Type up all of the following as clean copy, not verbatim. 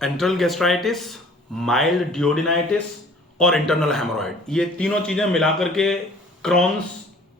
Enteral gastritis, mild डियोडिनाइटिस और internal हेमोरॉइड, ये तीनों चीजें मिलाकर के क्रॉन्स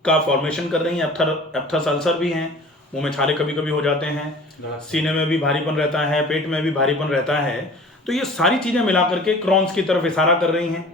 का फॉर्मेशन कर रही हैं। एप्थस अल्सर भी हैं, मुंह में छाले कभी कभी हो जाते हैं, सीने में भी भारीपन रहता है, पेट में भी भारीपन रहता है। तो ये सारी चीजें मिलाकर के क्रॉन्स की तरफ इशारा कर रही हैं।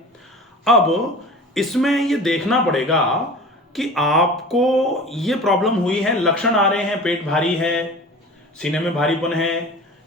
अब इसमें ये देखना पड़ेगा कि आपको ये प्रॉब्लम हुई है, लक्षण आ रहे हैं, पेट भारी है, सीने में भारीपन है,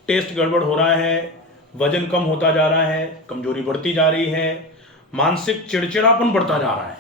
टेस्ट गड़बड़ हो रहा है, वजन कम होता जा रहा है, कमजोरी बढ़ती जा रही है, मानसिक चिड़चिड़ापन बढ़ता जा रहा है,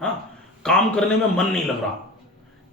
हाँ, काम करने में मन नहीं लग रहा,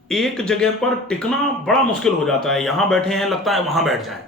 एक जगह पर टिकना बड़ा मुश्किल हो जाता है, यहां बैठे हैं लगता है वहां बैठ जाए,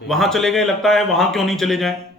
वहां चले गए लगता है वहां क्यों नहीं चले जाए,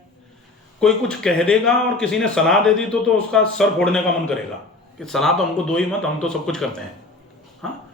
कोई कुछ कह देगा और किसी ने सलाह दे दी तो उसका सर फोड़ने का मन करेगा कि सलाह तो हमको दो ही मत, हम तो सब कुछ करते हैं, हाँ।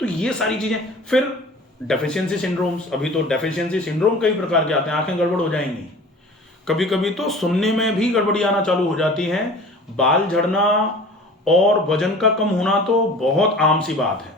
तो ये सारी चीजें, फिर डेफिशिएंसी सिंड्रोम्स, अभी तो डेफिशिएंसी सिंड्रोम कई प्रकार के आते हैं, आंखें गड़बड़ हो जाएंगी, कभी कभी तो सुनने में भी गड़बड़ी आना चालू हो जाती है, बाल झड़ना और वजन का कम होना तो बहुत आम सी बात है,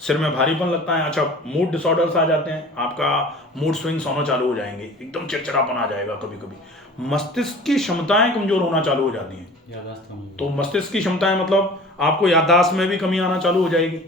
सिर में भारीपन लगता है, अच्छा मूड डिसऑर्डर्स आ जाते हैं, आपका मूड स्विंग्स होना चालू हो जाएंगे, एकदम चिड़चिड़ापन आ जाएगा, कभी कभी मस्तिष्क की क्षमताएं कमजोर होना चालू हो जाती हैं, तो मस्तिष्क की क्षमताएं मतलब आपको याददाश्त में भी कमी आना चालू हो जाएगी,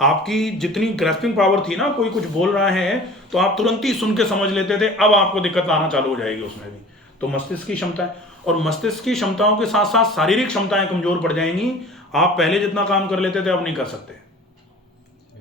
आपकी जितनी ग्रेस्पिंग पावर थी ना, कोई कुछ बोल रहा है तो आप तुरंत ही सुन के समझ लेते थे, अब आपको दिक्कत आना चालू हो जाएगी उसमें भी। तो मस्तिष्क की क्षमताएं, और मस्तिष्क की क्षमताओं के साथ साथ शारीरिक क्षमताएं कमजोर पड़ जाएंगी, आप पहले जितना काम कर लेते थे अब नहीं कर सकते,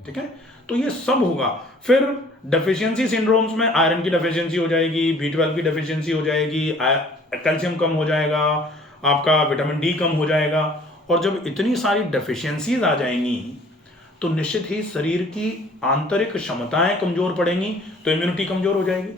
ठीक है। तो ये सब होगा। फिर डेफिशिएंसी सिंड्रोम्स में आयरन की डेफिशिएंसी हो जाएगी, B12 की डेफिशिएंसी हो जाएगी, कैल्शियम कम हो जाएगा, आपका विटामिन डी कम हो जाएगा, और जब इतनी सारी डेफिशिएंसीज आ जाएंगी तो निश्चित ही शरीर की आंतरिक क्षमताएं कमजोर पड़ेंगी, तो इम्यूनिटी कमजोर हो जाएगी,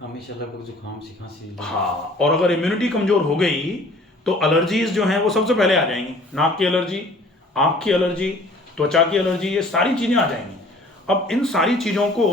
हमेशा लगभग जुकाम सी खांसी। हाँ, और अगर इम्यूनिटी कमजोर हो गई तो एलर्जीज जो हैं वो सबसे पहले आ जाएंगी, नाक की एलर्जी, आंख की एलर्जी, त्वचा की एलर्जी, ये सारी चीजें आ जाएंगी। अब इन सारी चीजों को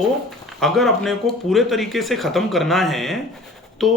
अगर अपने को पूरे तरीके से खत्म करना है तो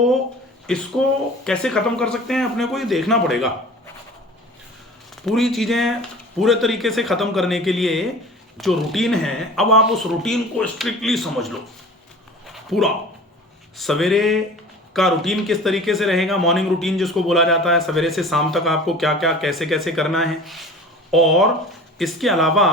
इसको कैसे खत्म कर सकते हैं, अपने को ये देखना पड़ेगा। पूरी चीजें पूरे तरीके से खत्म करने के लिए जो रूटीन है, अब आप उस रूटीन को स्ट्रिक्टली समझ लो पूरा। सवेरे का रूटीन किस तरीके से रहेगा, मॉर्निंग रूटीन जिसको बोला जाता है, सवेरे से शाम तक आपको क्या क्या कैसे कैसे करना है, और इसके अलावा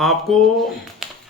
आपको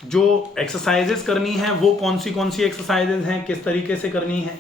जो एक्सरसाइजेस करनी है वो कौन सी एक्सरसाइजेस हैं, किस तरीके से करनी है।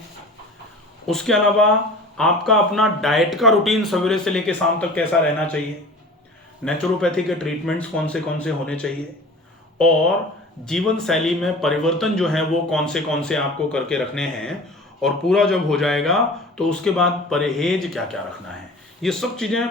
उसके अलावा आपका अपना डाइट का रूटीन सवेरे से लेकर शाम तक कैसा रहना चाहिए, नेचुरोपैथी के ट्रीटमेंट्स कौन से होने चाहिए, और जीवन शैली में परिवर्तन जो है वो कौन से आपको करके रखने हैं, और पूरा जब हो जाएगा तो उसके बाद परहेज क्या क्या रखना है। ये सब चीजें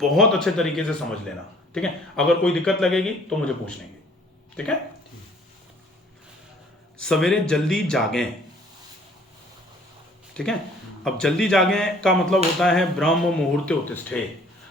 बहुत अच्छे तरीके से समझ लेना, ठीक है। अगर कोई दिक्कत लगेगी तो मुझे पूछ लेंगे, ठीक है। सवेरे जल्दी जागें, ठीक है। अब जल्दी जागें का मतलब होता है ब्रह्म मुहूर्ते उत्तिष्ठे।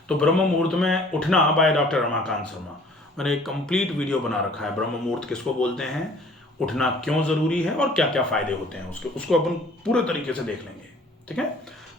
तो ब्रह्म मुहूर्त में उठना बाय डॉक्टर रमाकांत शर्मा, मैंने एक कंप्लीट वीडियो बना रखा है, ब्रह्म मुहूर्त किसको बोलते हैं, उठना क्यों जरूरी है और क्या क्या फायदे होते हैं उसको अपन पूरे तरीके से देख लेंगे, ठीक है।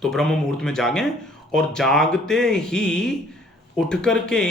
तो ब्रह्म मुहूर्त में जागें, और जागते ही उठ करके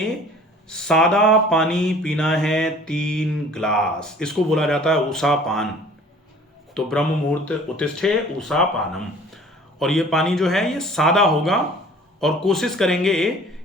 सादा पानी पीना है 3 गिलास, इसको बोला जाता है ऊषा पान। तो ब्रह्म मुहूर्त उत्तिष्ठे ऊषा पानम, और ये पानी जो है ये सादा होगा, और कोशिश करेंगे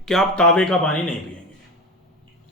कि आप तावे का पानी नहीं पिएंगे,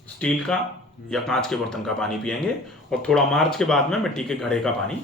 स्टील का या कांच के बर्तन का पानी पिएंगे, और थोड़ा मार्च के बाद में मिट्टी के घड़े का पानी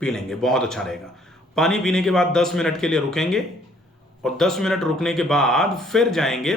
पी लेंगे, बहुत अच्छा रहेगा। पानी पीने के बाद 10 मिनट के लिए रुकेंगे, और 10 मिनट रुकने के बाद फिर जाएंगे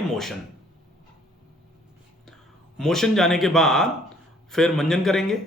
मोशन जाने के बाद फिर मंजन करेंगे।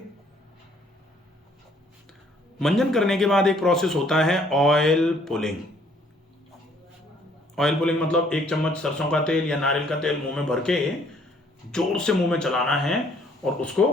मंजन करने के बाद एक प्रोसेस होता है ऑयल पुलिंग। ऑयल पुलिंग मतलब 1 चम्मच सरसों का तेल या नारियल का तेल मुंह में भर के जोर से मुंह में चलाना है, और उसको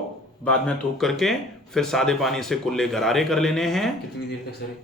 बाद में थूक करके फिर सादे पानी से कुल्ले गरारे कर लेने हैं। कितनी देर तक सर?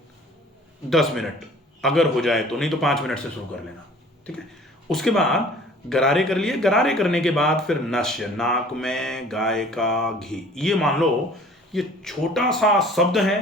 10 मिनट अगर हो जाए तो, नहीं तो 5 मिनट से शुरू कर लेना, ठीक है। उसके बाद गरारे कर लिए, गरारे करने के बाद फिर नश्य, नाक में गाय का घी। ये मान लो ये छोटा सा शब्द है,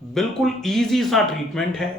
बिल्कुल इजी सा ट्रीटमेंट है,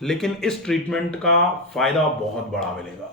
लेकिन इस ट्रीटमेंट का फायदा बहुत बड़ा मिलेगा।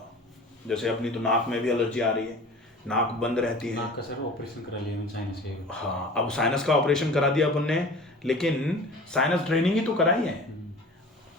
जैसे अपनी तो नाक में भी एलर्जी आ रही है, नाक बंद रहती है। नाक का सर ऑपरेशन करा लिया मैंने, साइनस के। हाँ, अब साइनस का ऑपरेशन करा दिया अपन ने, लेकिन साइनस ड्रेनिंग ही तो कराई है।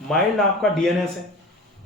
माइल्ड आपका डीएनएस है,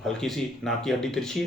हल्की सी नाक की हड्डी तिरछी है,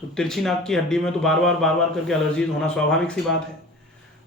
तो तिरछी नाक की हड्डी में तो बार बार करके एलर्जीज होना स्वाभाविक सी बात है।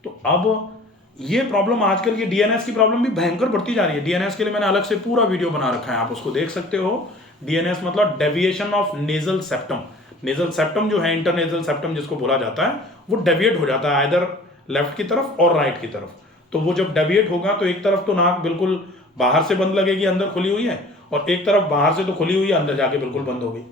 तो अब ये प्रॉब्लम आजकल ये डीएनएस की प्रॉब्लम भी भयंकर बढ़ती जा रही है। डीएनएस के लिए मैंने अलग से पूरा वीडियो बना रखा है, आप उसको देख सकते हो। डीएनएस मतलब deviation of nasal septum. Nasal septum जो है, इंटरनेजल सेप्टम जिसको बोला जाता है, वो डेविएट हो जाता है इधर लेफ्ट की तरफ और राइट की तरफ। तो वो जब डेविएट होगा तो एक तरफ तो नाक बिल्कुल बाहर से बंद लगेगी, अंदर खुली हुई है, और एक तरफ बाहर से तो खुली हुई है, अंदर जाके बिल्कुल बंद हो गई।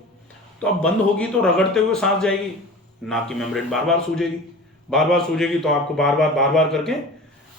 तो अब बंद होगी तो रगड़ते हुए सांस जाएगी, नाक की मेम्ब्रेन बार बार सूजेगी, तो आपको बार बार करके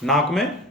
नाक में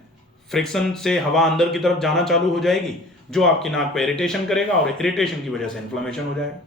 फ्रिक्शन से हवा अंदर की तरफ जाना चालू हो जाएगी, जो आपकी नाक पे इरिटेशन करेगा, और इरिटेशन की वजह से इन्फ्लेमेशन हो जाएगा।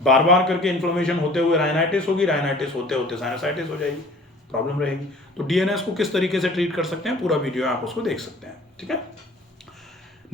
बार बार करके इन्फ्लेमेशन होते हुए राइनाइटिस होगी, राइनाइटिस होते होते साइनसाइटिस हो जाएगी, प्रॉब्लम रहेगी। तो डीएनएस को किस तरीके से ट्रीट कर सकते हैं, पूरा वीडियो आप उसको देख सकते हैं, ठीक है।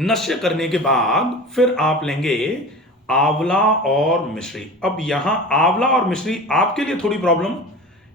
नश्य करने के बाद फिर आप लेंगे आंवला और मिश्री। अब यहां आंवला और मिश्री आपके लिए थोड़ी प्रॉब्लम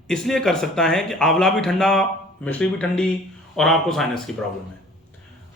इसलिए कर सकता है कि आंवला भी ठंडा, मिश्री भी ठंडी, और आपको साइनस की प्रॉब्लम है,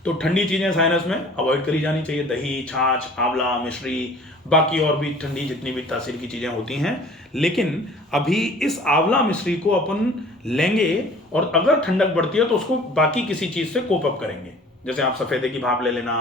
तो ठंडी चीजें साइनस में अवॉइड करी जानी चाहिए। दही, छाछ, आंवला, मिश्री, बाकी और भी ठंडी जितनी भी तासीर की चीजें होती हैं। लेकिन अभी इस आंवला मिश्री को अपन लेंगे, और अगर ठंडक बढ़ती है तो उसको बाकी किसी चीज से कोप अप करेंगे। जैसे आप सफेदे की भाप ले लेना,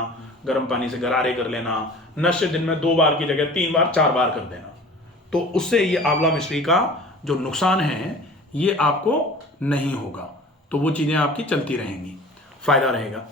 गर्म पानी से गरारे कर लेना, नश्य दिन में 2 बार की जगह 3 बार 4 बार कर देना, तो उससे ये आंवला मिश्री का जो नुकसान है ये आपको नहीं होगा। तो वो चीजें आपकी चलती रहेंगी, फायदा रहेगा।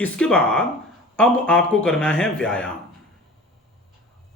इसके बाद अब आपको करना है व्यायाम।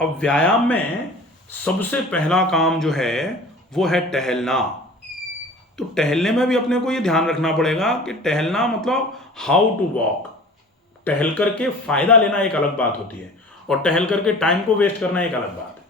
अब व्यायाम में सबसे पहला काम जो है वो है टहलना। तो टहलने में भी अपने को ये ध्यान रखना पड़ेगा कि टहलना मतलब हाउ टू वॉक। टहल करके फायदा लेना एक अलग बात होती है, और टहल करके टाइम को वेस्ट करना एक अलग बात है।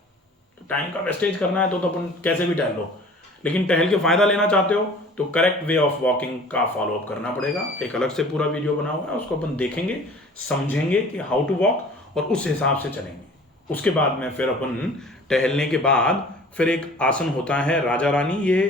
तो टाइम का वेस्टेज करना है तो अपन कैसे भी टहल लो, लेकिन टहल के फायदा लेना चाहते हो तो करेक्ट वे ऑफ वॉकिंग का फॉलो अप करना पड़ेगा। एक अलग से पूरा वीडियो बना हुआ है, उसको अपन देखेंगे, समझेंगे कि हाउ टू वॉक, और उस हिसाब से चलेंगे। उसके बाद में फिर अपन टहलने के बाद फिर एक आसन होता है राजा रानी। ये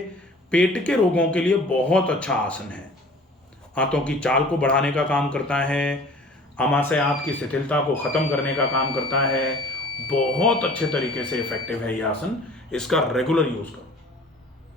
पेट के रोगों के लिए बहुत अच्छा आसन है। हाथों की चाल को बढ़ाने का काम करता है, आमाशय आंत की शिथिलता को खत्म करने का काम करता है। बहुत अच्छे तरीके से इफेक्टिव है ये आसन, इसका रेगुलर यूज करो,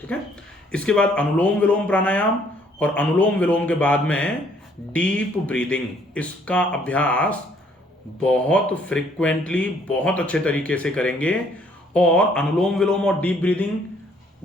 ठीक है। इसके बाद अनुलोम विलोम प्राणायाम, और अनुलोम विलोम के बाद में डीप ब्रीदिंग, इसका अभ्यास बहुत फ्रिक्वेंटली बहुत अच्छे तरीके से करेंगे। और अनुलोम विलोम और डीप ब्रीदिंग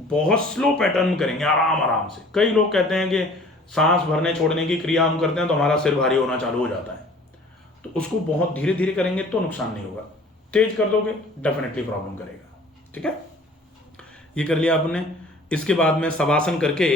बहुत स्लो पैटर्न करेंगे, आराम आराम से। कई लोग कहते हैं कि सांस भरने छोड़ने की क्रिया हम करते हैं तो हमारा सिर भारी होना चालू हो जाता है, तो उसको बहुत धीरे धीरे करेंगे तो नुकसान नहीं होगा। तेज कर दोगे डेफिनेटली प्रॉब्लम करेगा, ठीक है। ये कर लिया आपने। इसके बाद में शवासन करके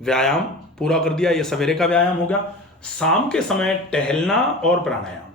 व्यायाम पूरा कर दिया। ये सवेरे का व्यायाम हो गया। शाम के समय टहलना और प्राणायाम।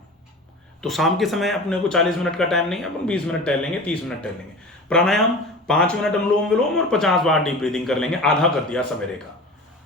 तो शाम के समय अपने को 40 मिनट का टाइम नहीं है, अपन 20 मिनट टहल लेंगे, 30 मिनट टहल लेंगे। प्राणायाम 5 मिनट अनुलोम विलोम और 50 बार डीप ब्रीदिंग कर लेंगे। आधा कर दिया सवेरे का,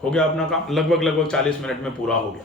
हो गया अपना काम, लगभग 40 मिनट में पूरा हो गया,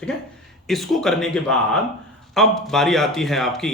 ठीक है। इसको करने के बाद अब बारी आती है आपकी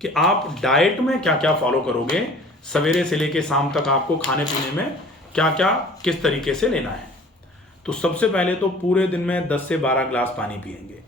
कि आप डाइट में क्या क्या फॉलो करोगे। सवेरे से लेके शाम तक आपको खाने पीने में क्या क्या किस तरीके से लेना है। तो सबसे पहले तो पूरे दिन में 10 से 12 ग्लास पानी पिएंगे,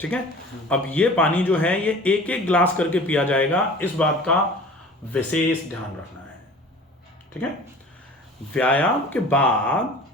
ठीक है। अब ये पानी जो है ये एक एक ग्लास करके पिया जाएगा, इस बात का विशेष ध्यान रखना है, ठीक है। व्यायाम के बाद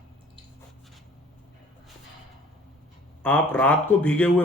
आप रात को भीगे हुए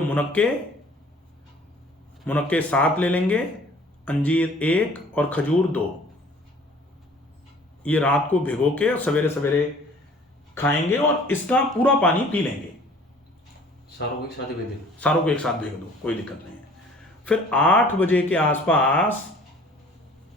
मुनक्के 7 ले लेंगे, अंजीर 1 और खजूर 2। ये रात को भिगो के सवेरे सवेरे खाएंगे और इसका पूरा पानी पी लेंगे। सारों को एक साथ ही भेज दे, सारों को एक साथ भेज दो, कोई दिक्कत नहीं है। फिर 8 बजे के आसपास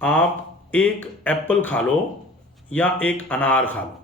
आप एक एप्पल खा लो या एक अनार खा लो,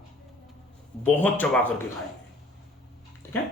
बहुत चबा करके खाएंगे, ठीक है।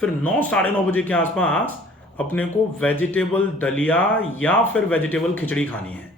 फिर 9 साढ़े 9 बजे के आसपास अपने को वेजिटेबल दलिया या फिर वेजिटेबल खिचड़ी खानी है,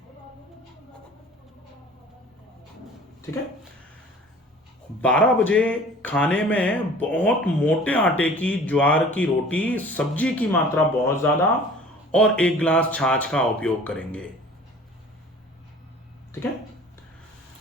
ठीक है। 12 बजे खाने में बहुत मोटे आटे की ज्वार की रोटी, सब्जी की मात्रा बहुत ज्यादा, और 1 गिलास छाछ का उपयोग करेंगे, ठीक है।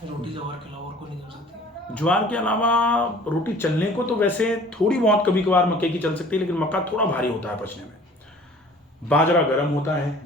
रोटी ज्वार के अलावा और कोई नहीं कर सकती? ज्वार के अलावा रोटी चलने को तो वैसे थोड़ी बहुत कभी कभार मक्के की चल सकती है, लेकिन मक्का थोड़ा भारी होता है पचने में। बाजरा गर्म होता है,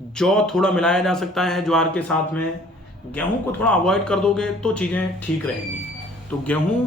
जौ थोड़ा मिलाया जा सकता है ज्वार के साथ में। गेहूं को थोड़ा अवॉइड कर दोगे तो चीज़ें ठीक रहेंगी। तो गेहूं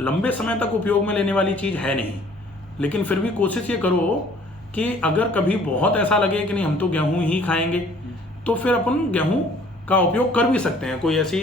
लंबे समय तक उपयोग में लेने वाली चीज़ है नहीं, लेकिन फिर भी कोशिश ये करो कि अगर कभी बहुत ऐसा लगे कि नहीं हम तो गेहूं ही खाएंगे, तो फिर अपन गेहूं का उपयोग कर भी सकते हैं, कोई ऐसी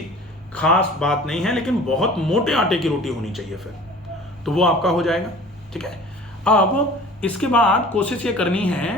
खास बात नहीं है। लेकिन बहुत मोटे आटे की रोटी होनी चाहिए फिर, तो वो आपका हो जाएगा। ठीक है, अब इसके बाद कोशिश ये करनी है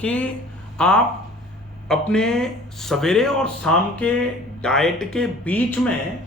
कि आप अपने सवेरे और शाम के डाइट के बीच में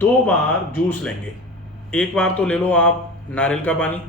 2 बार जूस लेंगे। एक बार तो ले लो आप नारियल का पानी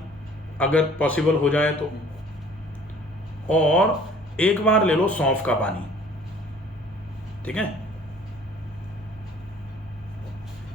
अगर पॉसिबल हो जाए तो, और एक बार ले लो सौंफ का पानी। ठीक है,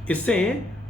इससे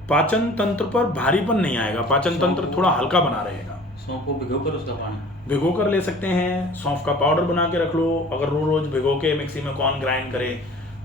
पाचन तंत्र पर भारीपन नहीं आएगा, पाचन तंत्र थोड़ा हल्का बना रहेगा। सौंफ को भिगो कर उसका पानी भिगो कर ले सकते हैं, सौंफ का पाउडर बना के रख लो। अगर रोज भिगो के मिक्सी में कौन ग्राइंड करे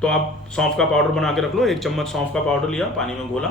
तो आप सौंफ का पाउडर बना के रख लो। 1 चम्मच सौंफ का पाउडर लिया, पानी में घोला,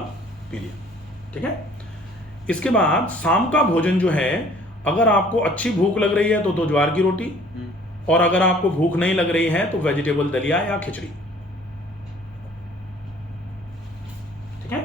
पी लिया। ठीक है, इसके बाद शाम का भोजन जो है, अगर आपको अच्छी भूख लग रही है तो ज्वार की रोटी, और अगर आपको भूख नहीं लग रही है तो वेजिटेबल दलिया या खिचड़ी। ठीक है,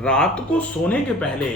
रात को सोने के पहले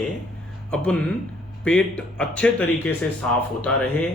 अपन पेट अच्छे तरीके से साफ होता रहे,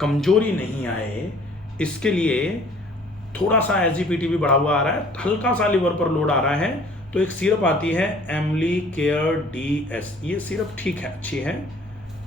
कमजोरी नहीं आए, इसके लिए थोड़ा सा एसजीपीटी भी बढ़ा हुआ आ रहा है, हल्का सा लिवर पर लोड आ रहा है, तो एक सिरप आती है एमली केयर DS। ये सिरप ठीक है, अच्छी है,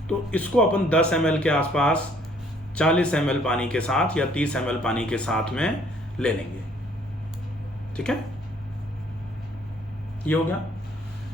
तो इसको अपन 10 ml के आसपास 40 ml पानी के साथ या 30 ml पानी के साथ में ले लेंगे। ठीक है, ये हो गया,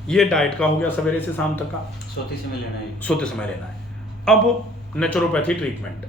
ये डाइट का हो गया सवेरे से शाम तक का। सोते समय लेना है, सोते समय लेना है। अब नेचुरोपैथी ट्रीटमेंट,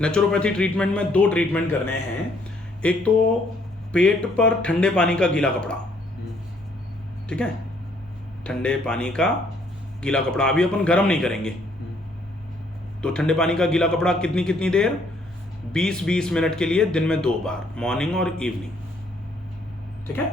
नेचुरोपैथी ट्रीटमेंट में 2 ट्रीटमेंट करने हैं। एक तो पेट पर ठंडे पानी का गीला कपड़ा। ठीक है, ठंडे पानी का गीला कपड़ा, अभी अपन गर्म नहीं करेंगे, तो ठंडे पानी का गीला कपड़ा कितनी देर, 20-20 मिनट के लिए दिन में 2 बार, मॉर्निंग और इवनिंग। ठीक है,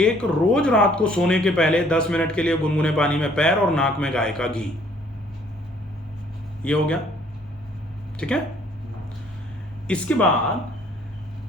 एक रोज रात को सोने के पहले 10 मिनट के लिए गुनगुने पानी में पैर और नाक में गाय का घी। ये हो गया। ठीक है, इसके बाद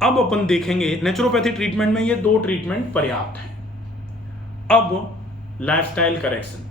अब अपन देखेंगे नेचुरोपैथी ट्रीटमेंट में ये 2 ट्रीटमेंट पर्याप्त हैं। अब लाइफस्टाइल करेक्शन,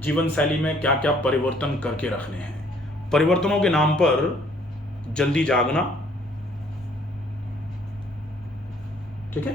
जीवन शैली में क्या क्या परिवर्तन करके रखने हैं। परिवर्तनों के नाम पर जल्दी जागना, ठीक है,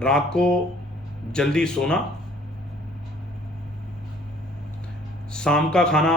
रात को जल्दी सोना, शाम का खाना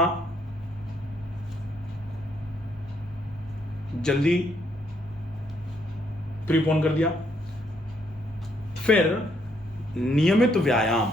जल्दी प्रीपोन कर दिया, फिर नियमित व्यायाम।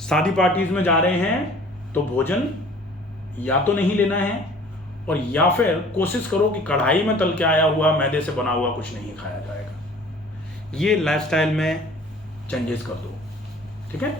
शादी पार्टीज में जा रहे हैं तो भोजन या तो नहीं लेना है, और या फिर कोशिश करो कि कढ़ाई में तल के आया हुआ मैदे से बना हुआ कुछ नहीं खाया जाएगा। ये लाइफस्टाइल में चेंजेस कर दो। ठीक है,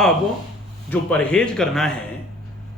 अब जो परहेज करना है,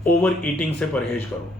ओवर ईटिंग से परहेज करो,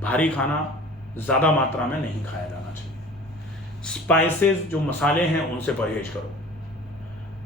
भारी खाना ज़्यादा मात्रा में नहीं खाया जाना चाहिए। स्पाइसेस जो मसाले हैं उनसे परहेज करो,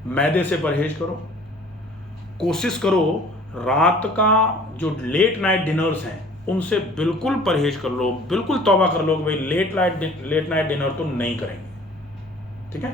मैदे से परहेज करो। कोशिश करो रात का जो लेट नाइट डिनर्स हैं उनसे बिल्कुल परहेज कर लो, बिल्कुल तौबा कर लो कि भाई लेट नाइट डिनर तो नहीं करेंगे। ठीक है,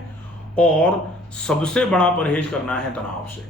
और सबसे बड़ा परहेज करना है तनाव से,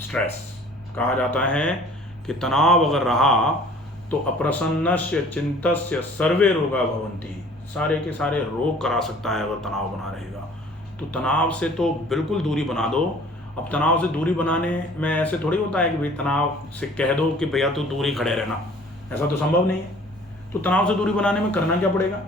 स्ट्रेस। कहा जाता है कि तनाव अगर रहा तो अप्रसन्नस्य चिंतस्य सर्वे रोगा भवन्ति, सारे के सारे रोग करा सकता है अगर तनाव बना रहेगा। तो तनाव से तो बिल्कुल दूरी बना दो। अब तनाव से दूरी बनाने में ऐसे थोड़ी होता है कि भाई तनाव से कह दो कि भैया तू दूरी खड़े रहना, ऐसा तो संभव नहीं है। तो तनाव से दूरी बनाने में करना क्या पड़ेगा,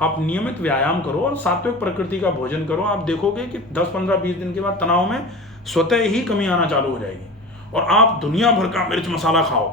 आप नियमित व्यायाम करो और सात्विक प्रकृति का भोजन करो। आप देखोगे कि 10, 15, 20 दिन के बाद तनाव में स्वतः ही कमी आना चालू हो जाएगी, और आप दुनिया भर का मिर्च मसाला खाओ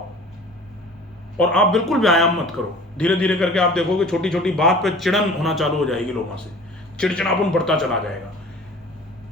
और आप बिल्कुल व्यायाम मत करो। धीरे धीरे करके आप देखोगे छोटी छोटी बात पे चिड़न होना चालू हो जाएगी, लोगों से चिड़चिड़ापन बढ़ता चला जाएगा।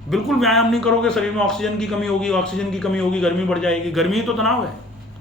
बिल्कुल व्यायाम नहीं करोगे, शरीर में ऑक्सीजन की कमी होगी, ऑक्सीजन की कमी होगी, गर्मी बढ़ जाएगी। गर्मी ही तो तनाव है,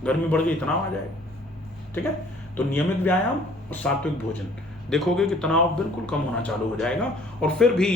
गर्मी बढ़ गई तनाव आ जाएगा। ठीक है, तो नियमित व्यायाम और सात्विक भोजन देखोगे कि तनाव बिल्कुल कम होना चालू हो जाएगा। और फिर भी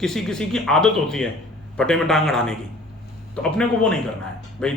किसी किसी की आदत होती है पटे में टांग अड़ाने की, तो अपने को वो नहीं करना है भाई।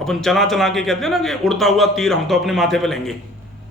अपन चला चला के कहते हैं ना कि उड़ता हुआ तीर हम तो अपने माथे पे लेंगे,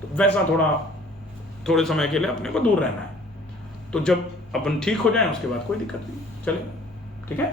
तो वैसा थोड़े समय के लिए अपने को दूर रहना है। तो जब अपन ठीक हो जाए उसके बाद कोई दिक्कत नहीं, चलेगा, ठीक है।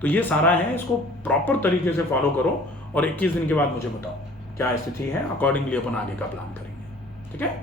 तो ये सारा है, इसको प्रॉपर तरीके से फॉलो करो और 21 दिन के बाद मुझे बताओ क्या स्थिति है, अकॉर्डिंगली अपन आगे का प्लान करेंगे, ठीक है।